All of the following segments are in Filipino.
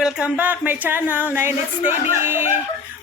welcome back my channel, Nainits TV.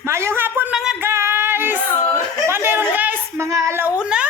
Mayong hapon mga guys. Paano guys? Mga alauna?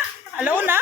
Alauna?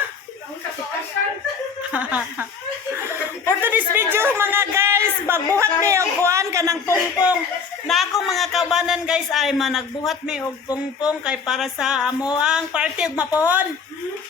For today's video mga guys, magbuhat mi og kuan kanang pungpong. Na akong mga kabanan guys ay managbuhat mi og pungpong kay para sa amo ang party og mapohon.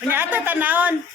Unya ato tanawon.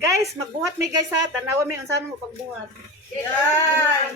Guys, magbuhat mi guys ha. Tanawa mi unsa mo pagbuhat. Yan.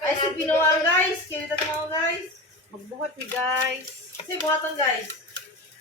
Ay, si Pinoang guys. Kinita ko guys. Magbuhat mi guys. Si buhatan guys.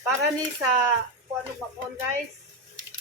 Para ni sa kuano mapohon guys.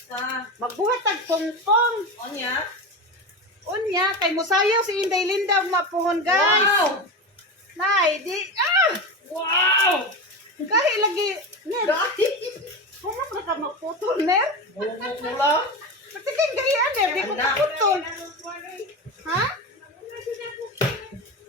Sa Magbuhat tag pungpong. Onya. Unya kay mosayaw si Inday Linda og mapohon guys. Wow! Nay, di Wow! Kahi lagi ner. Kung mo ka magputol ner? Bumuk mo lang. Patigay gayaan ner, di ko kaputol. Ha?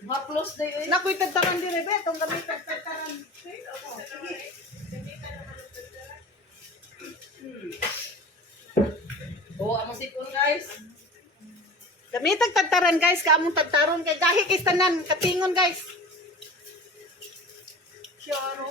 Haplos na yun. Nakoy tagtaran dire be, tong gamit tagtaran. Oo, among sipon guys. Gamit tagtaran guys, kaamong tagtaron kay gahi kay tanan katingon guys. Sure.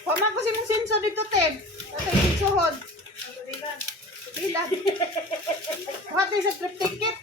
Pama ko si mong senso dito, Ted. Atay sinsuhod. Bilan. What is a trip ticket?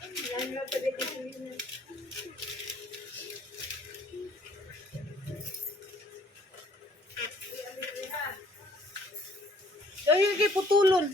Dahil kay putulon.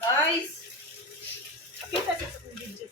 Guys. Kita sa video.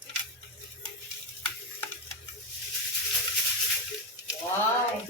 Wow.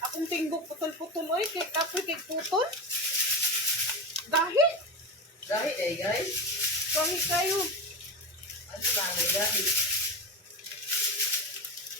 Akong tinggok putol-putol oy, kay kapoy kay putol. Dahil Dahil eh guys. kami kayo. Ano ba ang dahil?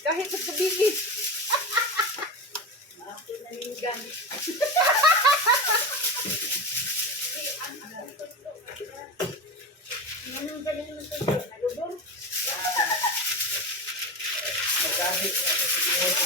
Dahil sa kabigis. Ako naningan. Magahit na sa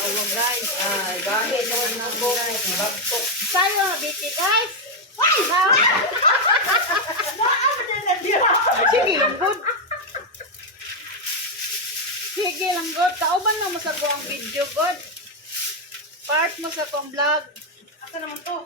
Oh guys. Ay, bahit naman na po. Bagtok. Sayo biti guys. Ay, sige lang good. Sige lang good. Kauban na mo sa kuang video good. Part mo sa kuang vlog. Asa naman to?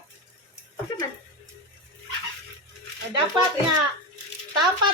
Ay, dapat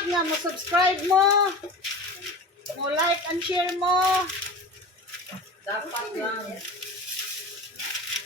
nga mo subscribe mo. Mo like and share mo. Dapat lang.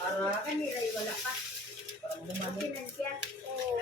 Para Kanila ay wala pa. para bumalik. Finansya. Oh,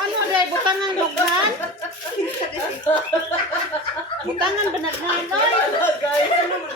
ano dai butangan lugnan? Butangan benaghan oy. Ano guys? Ano mo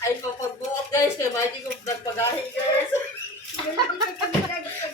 ay ay papagbuot guys kay may di ko nagpagahi guys.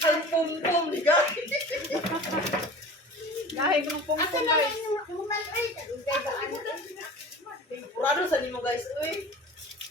Ang pum-pum ni guys. Dahil ko ng Asa pungpong na guys. lang yung mumal ay dugay ba ano? Purado sa nimo guys. Uy.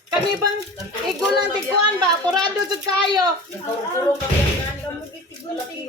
Kami bang igo lang tikuan ba? Kurado jud kayo. Nagkurong kami yan.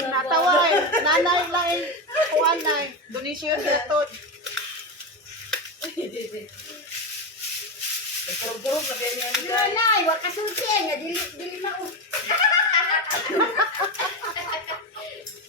Natawa eh. Nanay lang eh. Kuan na eh. Donation dito. Nagkurong kami yan Dilo guys. na ay wa kasulti nga dili mao.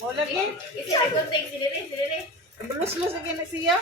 O lagi. Isi ay kontek silire. Bulus-lus lagi na siya.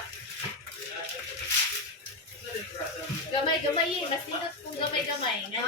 Gamay, masinot kung gamay. Ha? Ngani.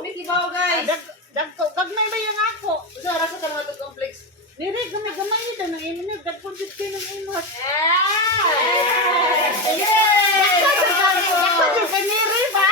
May kibaw guys. Gagmay ba yung ako? Sa rasa ka mga complex. Nire, gamay nito. Nang iminag. Dagpuntit kayo ng imot. Dagpuntit ka nire ba?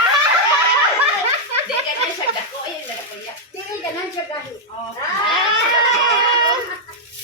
Di ka na siya dako ay nagkuya. Dili ganan siya gahi.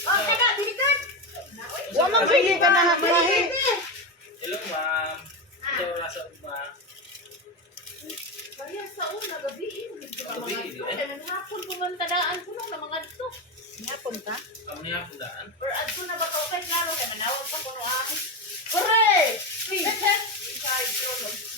Okay na, bilikan. Wamang sige ka na habahi. Hello, ma'am. Ito nasa uma. Kaya sa una gabi Gabi, mga hapon pumantadaan ko nung mga dito. Nga punta. Kamo niya ang daan. Or adto na ba ka okay klaro kay manawag pa kuno ani. Hooray!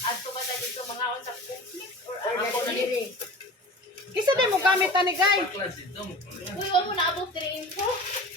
Adto ba ta dito mga on sa conflict or Ako na diri. Kisa din mo gamit ani guys? Baklas ito. Uy, wala mo na abot 3 info.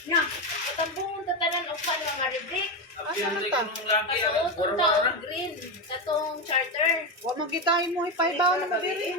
Nya. Katambong tatanan o pa mga rubric. Apyan Asa rin ta? kung laki ang Kasuot ta bora-bora. og green. Katong charter. Wa magitahin mo ipahibaw na mo diri.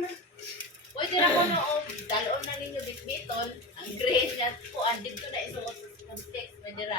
Pwede na ko no og dalon na ninyo bitbiton. Ang green nga ko andito na isuot sa context. Pwede ra.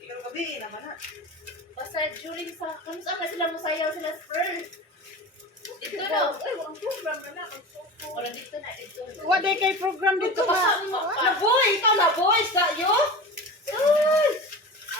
Pero gabi naman na. Basta during sa kung saan na sila musayaw sila first. Dito daw. Ay, ang program na. Wala dito na dito. Wa day kay program dito ha. Naboy! Ikaw naboy! Sa'yo?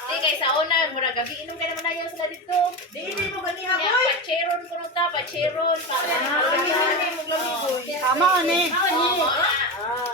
Di kay sa una, mura gabi inom ka naman ayaw sila dito. Di mo ganiha, Kaya boy! pacheron ko nung ta, pacheron. Ganiha mo glami, boy. Tama ani. Oo.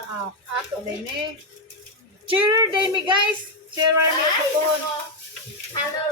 Ah, ato din eh. Cheer day mi guys. Cheer ni kupon. Hello.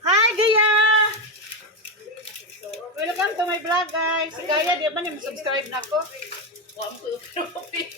Hi Gaya. Welcome to my vlog guys. Si Gaya di ba ni subscribe na ko? Wa mo ko pero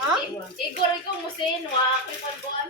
Ha? Igor ikaw mo sin, wa kay pagkuan.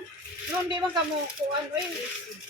Nung di man kamo kuan oy.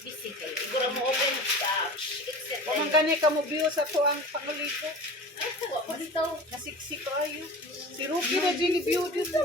Busy kayo. Igor mo open except. O man gani kamo view sa tuang panguliko. Ay, wa mo dito. Nasiksi ko ayo. Si Ruki na din view dito.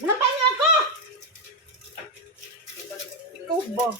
Napanya ko. Ikaw ba?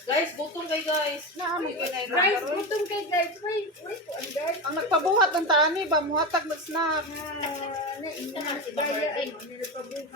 Guys, butong kay guys. Naamay ko na Guys, ito. butong kay guys. Wait, kuan guys. Ang nagpabuhat ng tani ba muhatag ng snack. Si Barbie.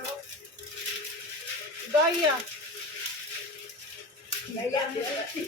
Gaya.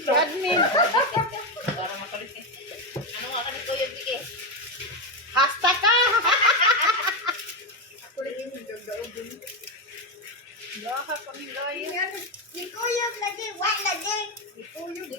Admin. Para makalit. Ano nga kanito yung bigay? Hashtag ka. Baka kami gaya.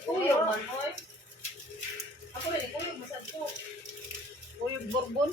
Kuyog man, boy. Ako rin, kuyog masad ko. Uyog Bourbon.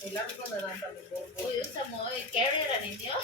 Ilang ko na lang sabi ko. Uy, sa mo, carry ra ninyo.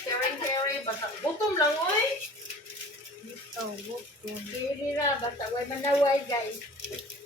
Carry, basta gutom lang, oy. Oh, Bourbon.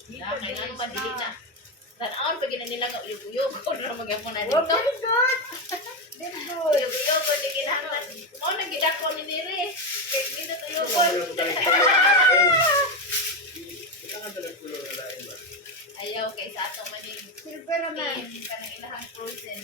Na, kaya ano man dili na. Tanaon pag nila nga uyog-uyog ko na magyapon na dito. Uyog-uyog ko di kinahanglan. Mo nang gidako ni Nire. Kay dito uyog ko. Ayaw kay sa ato man ni kanang ilahang frozen.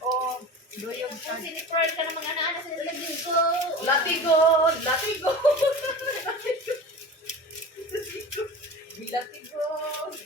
Oh, duyog Kung ka. sinipurl ka ng mga anak sa lagin ko. Latigo! Latigo! Latigo!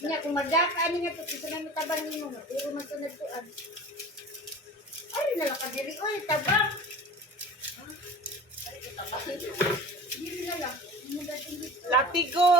Nya kung magdaka ani nga to kung nang tabang nimo nga pero man to nagtuan. Ay nala ka diri oy tabang. Diri na lang. Imo dating dito. Latigo!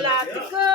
Latigo!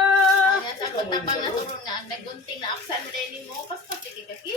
Kaya sa patabang na turun nga ang nagunting na aksan mo din mo pas pati kaki.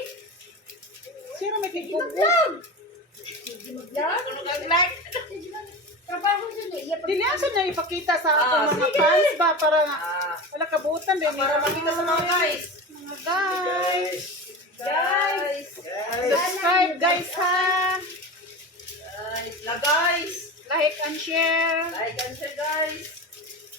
Sino may tigpog? Sige maglag. Kuno kag like. Trabaho sa niya. Iya pag Diliasan na ipakita sa ato mga sige. fans ba para nga Ah, wala kabutan din. para makita sa mga guys. Mga guys. Guys! Subscribe guys ha. Guys! La guys! Like and share. Like and share, guys!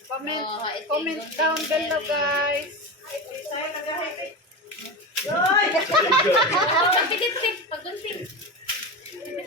Comment, Oh, ito yung comment gunting down ni below Mary. guys. Joy! Pagkitit pagunting.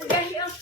gahi ang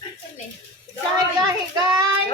Ano eh? Gahi guys.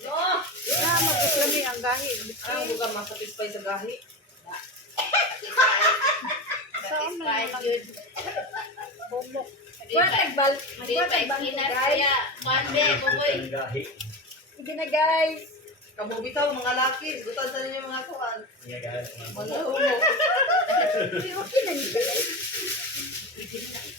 No! Na mag-islami ang gahi. Ang buka masatisfy sa gahi. Satisfied yun. Bumok. magwatagbal. Di ba Magwatagbal ikinas guys. kaya mande buboy. Sige na guys. Kamu bitaw mga laki, gutan sa ninyo mga kuan. Mga humo. Uy, okay na nito guys.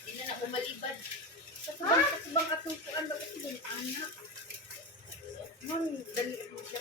Hindi na umalibad. Sa subang atong kuan ba kasi din anak. Mon dali mo siya.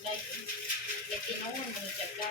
Like, kaya tinuhon mo yung tiyagka.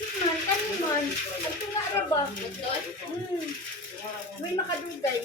Man kani man. Ay tunga ra ba? Butod. May makadugay.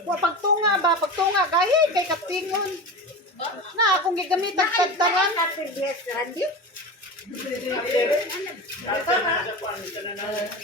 Pagtunga ba? Pagtunga gahi kay katingon. Ba? Na akong gigamit ang kadtaran. Happy bless Randy.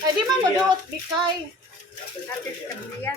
Ay di man maduot bikay. Happy Sabiya.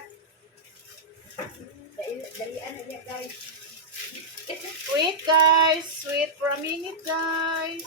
Dalian na niya guys. Wait guys, wait for a minute guys.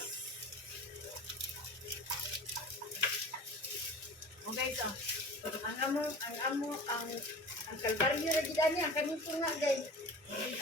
Okay so. Ang kalbaryo na gid ani ang kanito nga guys.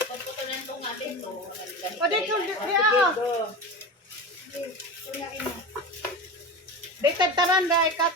Pagputulan ko nga dito. O, dito, ah. Kunain mo. Dito, taran, dahil kat.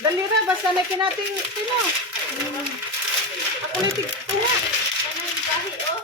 Dali ra, basta na kinating, tino. Ako na tigtunga. Kanang bahi, oh.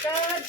God.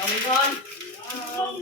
Namingon.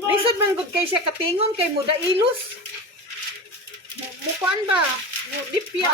Lisod man gud kay siya katingon kay muda ilos. Mukuan ba? Mo dipya.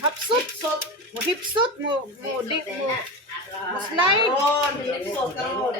Hapsut. Mo hipsut mo di mo slide. Karon, episode karon.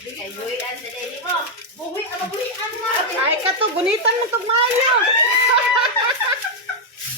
Kay buhian sa dali mo. Buhi, ano buhian na? Ay ka to gunitan mo tog maayo.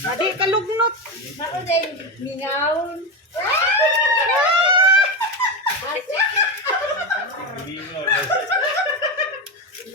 Madi ka lugnot. Ako din, mingaon.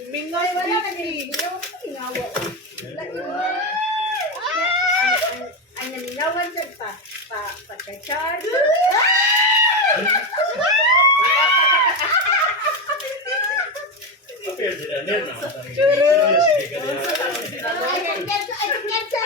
Mingoy Wala wala ka din, mingaon ko mingawa. Ang naminawan dyan pa-charge.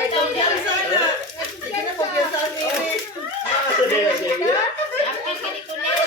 Ay, kumpiyansa na. Hindi na kumpiyansa ni Iris. Apil ka ni Kunel.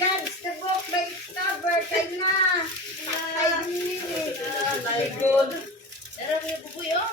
Judge the book by its cover. Kaya na. Ay, hindi. My God. Pero may bubuy, oh.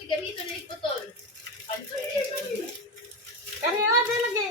May gamito na iputol. Pantoy na iputol. Kani ada lagi.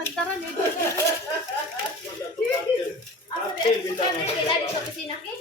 Nagtaran ito. Ako rin, ako rin, kailan sa kusina ki?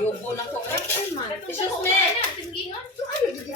Yubo na ko. Excuse me. Ano, tinggingon? So, ano dito?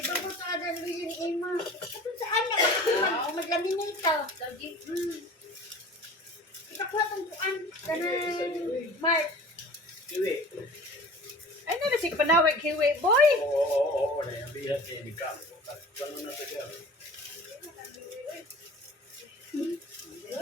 Iba mo sa adan mo yun, Ima. Ito saan na? Maglaminate. Lagi. Ikakuha itong kuan. Kanang Mark. Ay na si panawag hiwi boy.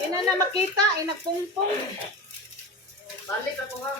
Ina na makita, ina pungpong. Balik ako ha.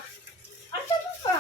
Asa mo ka?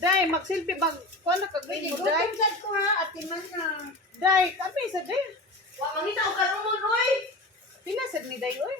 Dai, magsilbi bag ko na kagwin Pwede, mo dai. gutom ko ha. Atiman na. Dai, kami sa dai. Wa mangita o kanumon, oy. Pila sad ni dai oy.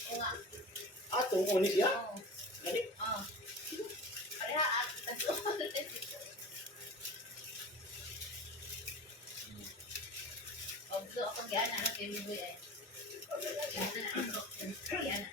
Oo nga. Atong unis ya. Oo. Gani. Oo. Pareha, tatlo. Oh, gusto akong gana na kay Buboy ay. Gana.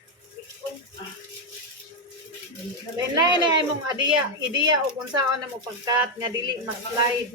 Nay nay mong ideya o kung saan na mo pagkat nga dili mag-slide.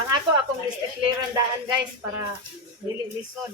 Ang akong stapleran daan guys para dili lisod.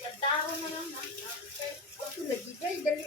Tagtaro mo lang na. Ako lagi guys. Dali.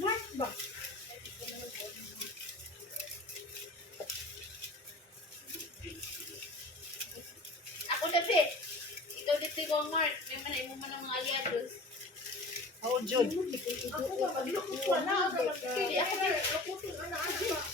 Mark ba? Ako dapat. Ikaw dito ko ang Mark. May manay mo man ang mga aliados. Oh jud. Ako ba? Paglukuha na. Hindi ako na.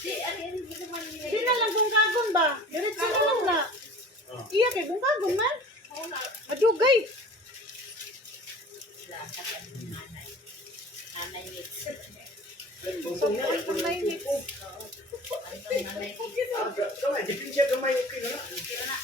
Di, ano yun? Hindi naman nila. Di na lang kung kagon ba? Diretso na lang na. Iya kay kung kagon man. Oo na. Madugay. Lahat ng nanay. Nanay mix. So, kung may mix. Ang nanay mix. Gamay, dipinsiya gamay okay na. Kira na.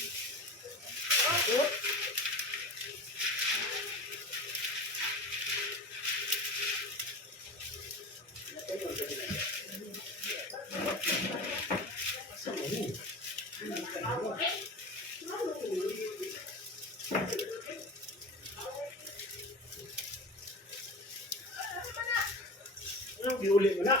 Ano giuli mo na?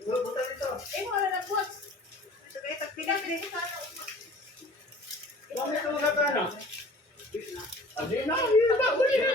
Buta dito. Wala na po. Sagay tagpilit ni. Bakit ka magkakana? Adi na, hindi na, uli na.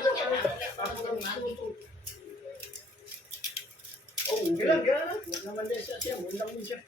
Oh, gila, gila na. Huwag naman din siya, mundang din siya.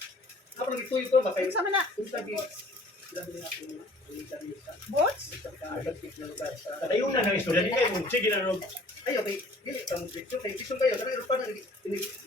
Ako lagi tuyo ko, bakit? Sama na. Bots? Katayo na ng istorya, di kayo, sige na, Rob. Ay, okay. Dili ka mo picture. Kay picture kayo. Tapi rupa na.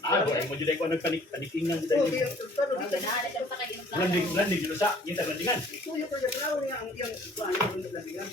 Ah, wala mo dyan ko nagpanikingan dito. Oh, kaya rupa na. Ganahan ka pa kayo ng plano. Landing dito sa, yung taglandingan. Tuyo ko yung plano niya. Ang iyang plano. Ang landingan.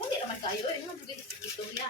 Hindi naman kayo. Eh, mga bugay sa Victoria.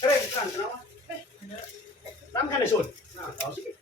Keren, kan, kenapa? Ram kan Sun? Nah, tahu sih.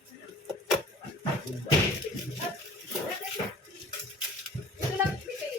Ito lang bigay.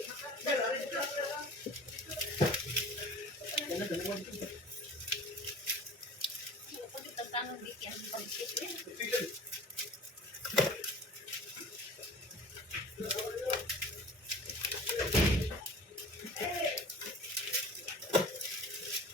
Pag itagkanong bigyan, pag-isip.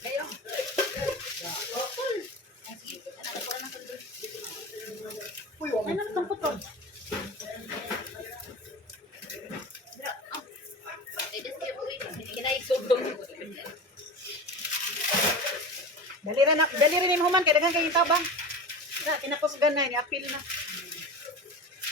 Kayo. Ano na putol? Dali rin yung human, kaya daghang kayong tabang. Na, kinakusgan na, apil na.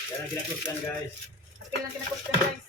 Jangan kinakuskan guys. Apil na kinakusgan, guys.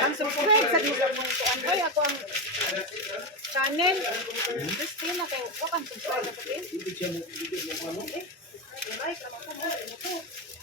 Ang subscribe sa kuan boy ako ang channel. Christina kay ko kan subscribe sa akin. Ibig siya mo, ibig mo ano? Like naman ko mo.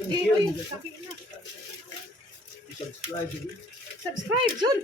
Di oy, sabi na. I-subscribe dito. Subscribe Jun.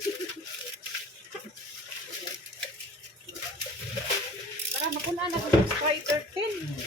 Para makunan ako subscriber 10.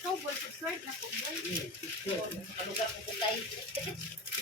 Ikaw boy, subscribe na po boy.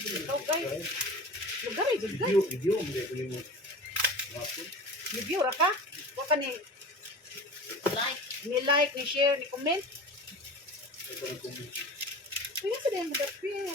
Ikaw guys. Lugay, lugay. Video, hindi ko yung wapo. Review ra ka? Wa ka ni like, ni share, ni comment. Ito ang comment. Kaya sa din magapit.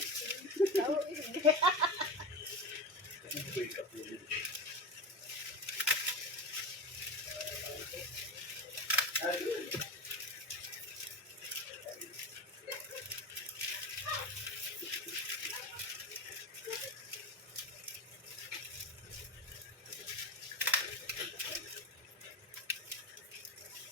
Wake up ulit.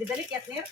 Didalik Yatner.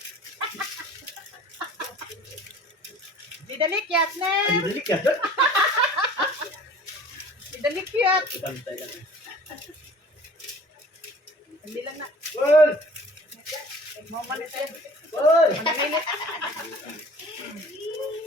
Didalik Yatner. Ay, dali ka. Didalik Yat. Pantay lang. Hindi lang na. Well, Mau man ito. well. Manilit.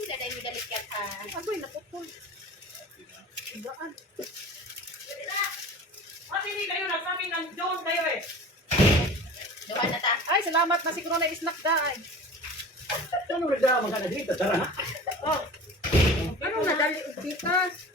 Daday mo dalit ka ha. Agoy, naputol. Gaan. Kasi hindi kayo nagsabi ng John kayo eh. Duha na ta. Ay, salamat na siguro na snack da. Ay. Ano nagdama ka na dito? Tara na. Oh. Ano na dali ubitas?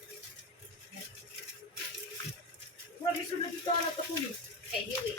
Wala gisul lagi to ana tuloy. Kay Hiwi.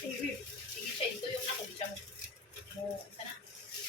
Sige, Sige siya, ito yung ako. Di siya mo, sana.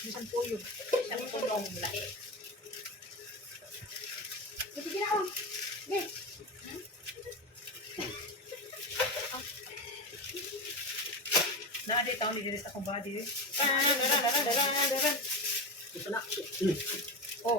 bisan puyo. Di siya mo tulong lahi. Sige na oh. Ge. Nade taon ni diris akong body. Ito na. Oh.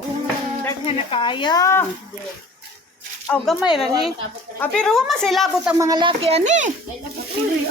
Daghan na kaayo. Aw gamay ra ni. Pero wa man sila abot ang mga laki ani.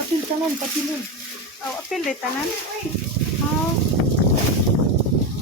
Apil tanan patilon. Aw apil di tanan. Aw.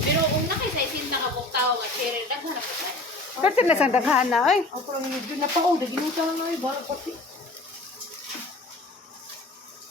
Pero una kay sa isin nakabuktaw nga cherry, daghan na po tayo. Kasi na sang daghan na ay. Ako lang medyo napao da ginuta na ay bara pati.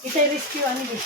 Kita rescue ani di.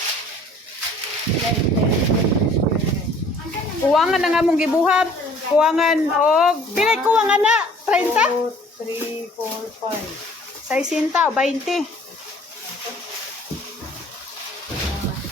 Kuwangan na nga mong gibuhat. Kuwangan og pinay kuwangan na 30. 3, 4, 5. Sa isinta o 20.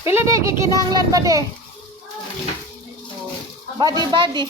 Pila de gikinahanglan ba de? Body.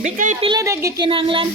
Bikay pila de gikinahanglan?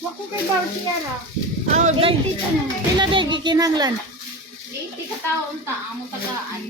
Wako kay Barbie ara. Aw gay. Pila de gikinahanglan? 80 ka taon ta, amo tagaan.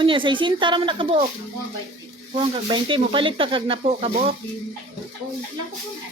Unya sa isinta ra man nakabuok. Mo ba ito? Kuwang kag 20 mo palit ta kag napo kabuok. Ilang ko po na.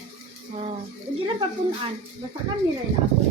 Oh. Hindi lang papunan. Basta kanila na ako.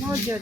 Mo jud.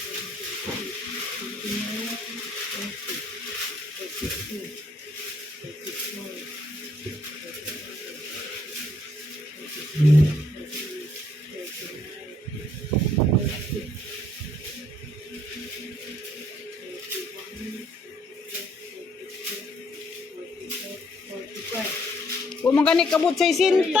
Huwag mong gani kabut sa isinta.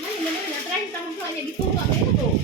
Ay, naman na, try sa mga niya. Dito ka, kayo to.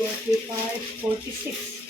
45, 46.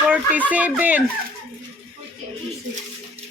47.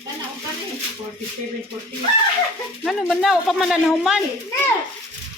Kana, o ka rin. 47, 48. Ano man na? O pa man na nahuman.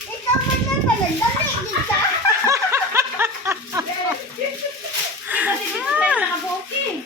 Ikaw man na pala, dali kita. Sige, try na kabuok eh.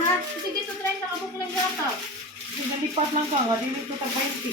Ha? Sige, try na kabuok lang yata. Nalipat lang ka, wala rin ito tag 20.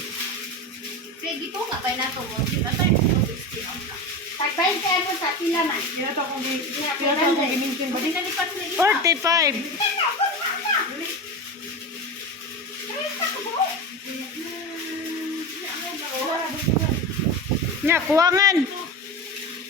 Sige, to nga, tayo na to. Diba tayo ito, 16 on ka. Tagbay ka mo sa tilaman. Kaya ito akong gimintin ba? Hindi nalipat na ito. 45. Nya, kuwangan.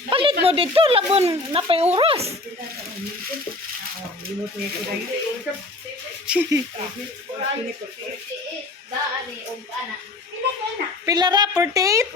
Palit mo dito, labon na pa'y oras. Daan eh, o anak. Pila ra, 48?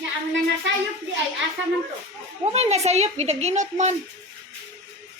Nya ang nangasayop di ay asa man to. Huwag nga nasayop, ginaginot man.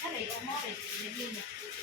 Aray, o mo rin.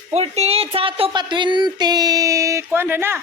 48 sa ato pa 20. Kuwan na.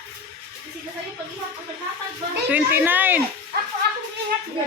Kasi sa'yo, pag-ihap ko maghatag ba? 29. Ako gihat di.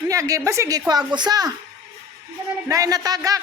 30. Nya, basi gikuha ko sa. Nay natagak.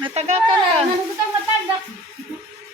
Natagak ka na. Nanugutang matagak.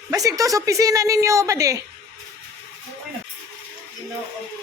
Basig to sa opisina ninyo ba de?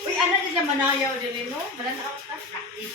Uy, ano din naman ayaw din no? Malalaw ka sa akin.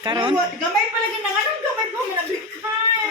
Karon? Gamay pala ginangalan, gamay po manabikay.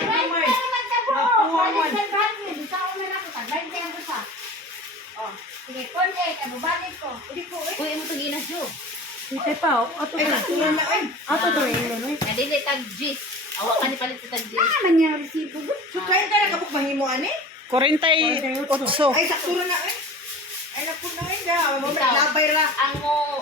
Gamay. Naman ka po. Balik sa bagay, sa una na ko tagbay din ko sa. Oh, sige, konti ka babalik ko. Udi ko eh. Uy, mo ito ginas yo. Ite pa, ato Ay, natulan na eh. Ato to eh. Kadili tag G's. Awa ka ni palit sa tag G's. Naman niya resibo. So, kaya ka na kabuk mahimo ani? 48. Ay, saktura na eh. Ay, naku na eh. Labay ra.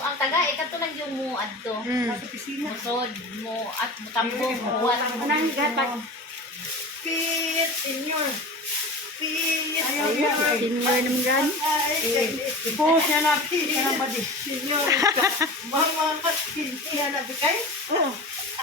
Ang taga, ikato lang yung mo adto. Musod mo at mutambong mo. Anang gatag. Pit, senior. Pit. Senior naman gan. Post niya na. Kanang badi. Senior. Mama, senior na bikay? Oo.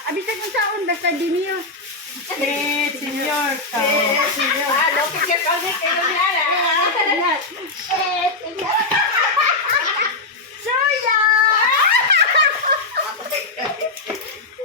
Abisag mo saon, basta di niyo. Senior. Senior. Ah, lopit ka kasi kayo ni Ara. Soya!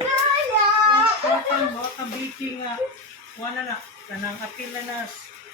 Soya! Baka baking nga. Wala na. Kanang apil na nas.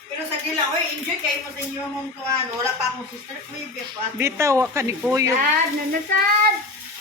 Pero sa gila, oy, enjoy kayo mo sa inyo mong tuwan. Wala pa akong sister. May bepa. Bitaw wa ka ni kuyo. Sad, nanasad.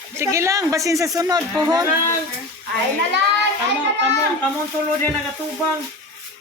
Sige lang, basin sa sunod pohon. Ay na lang, ay na lang. Kamon tulo din nagatubang.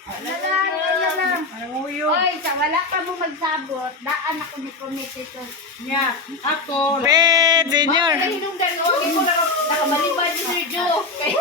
Ay na lang, ay na lang. Ang uyo. Oy, sa wala ka mo magsabot, daan ako ni committee to. Nya, ako. Bet, senior. Hinunggan ko, hindi ko nakamalibad ni Sir Joe. Kaya,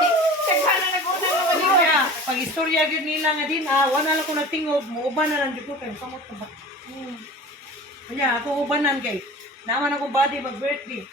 tagpana nag-una na malibad. Nya, pag istorya gyud nila nga din, wala lang ko natingog, muuban na lang di ko kay kamot ka ba. Nya, ako ubanan kay. Naman ako body mag-birthday.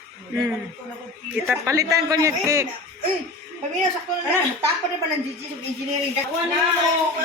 Kita palitan ko niya cake. Uy, kami na sakto na lang. Tapos na ba ng GG of engineering? Salamat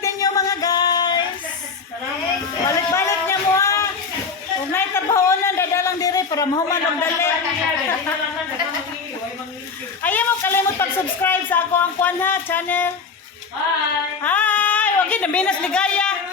din yung mga guys. Balik-balik niya mo ha. Kung may trabaho na, dadalang dire para mahuman ang dali. Ayaw mo kalimot pag-subscribe sa ako ang Kuan ha channel. Hi! Huwag yun, nabinas ligaya.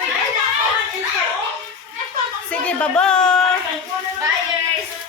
Sige, bye-bye. Buyers!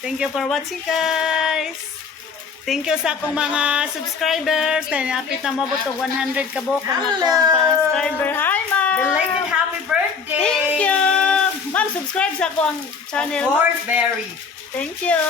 Thank you for watching guys. Thank you sa akong mga subscribers. Dahil napit na mabutog 100 kabok ang akong subscriber. Hi ma'am! Belated happy birthday! Thank you! Ma'am, subscribe sa akong channel. Of course, Barry. Thank you!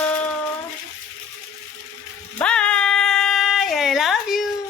Bye! I love you!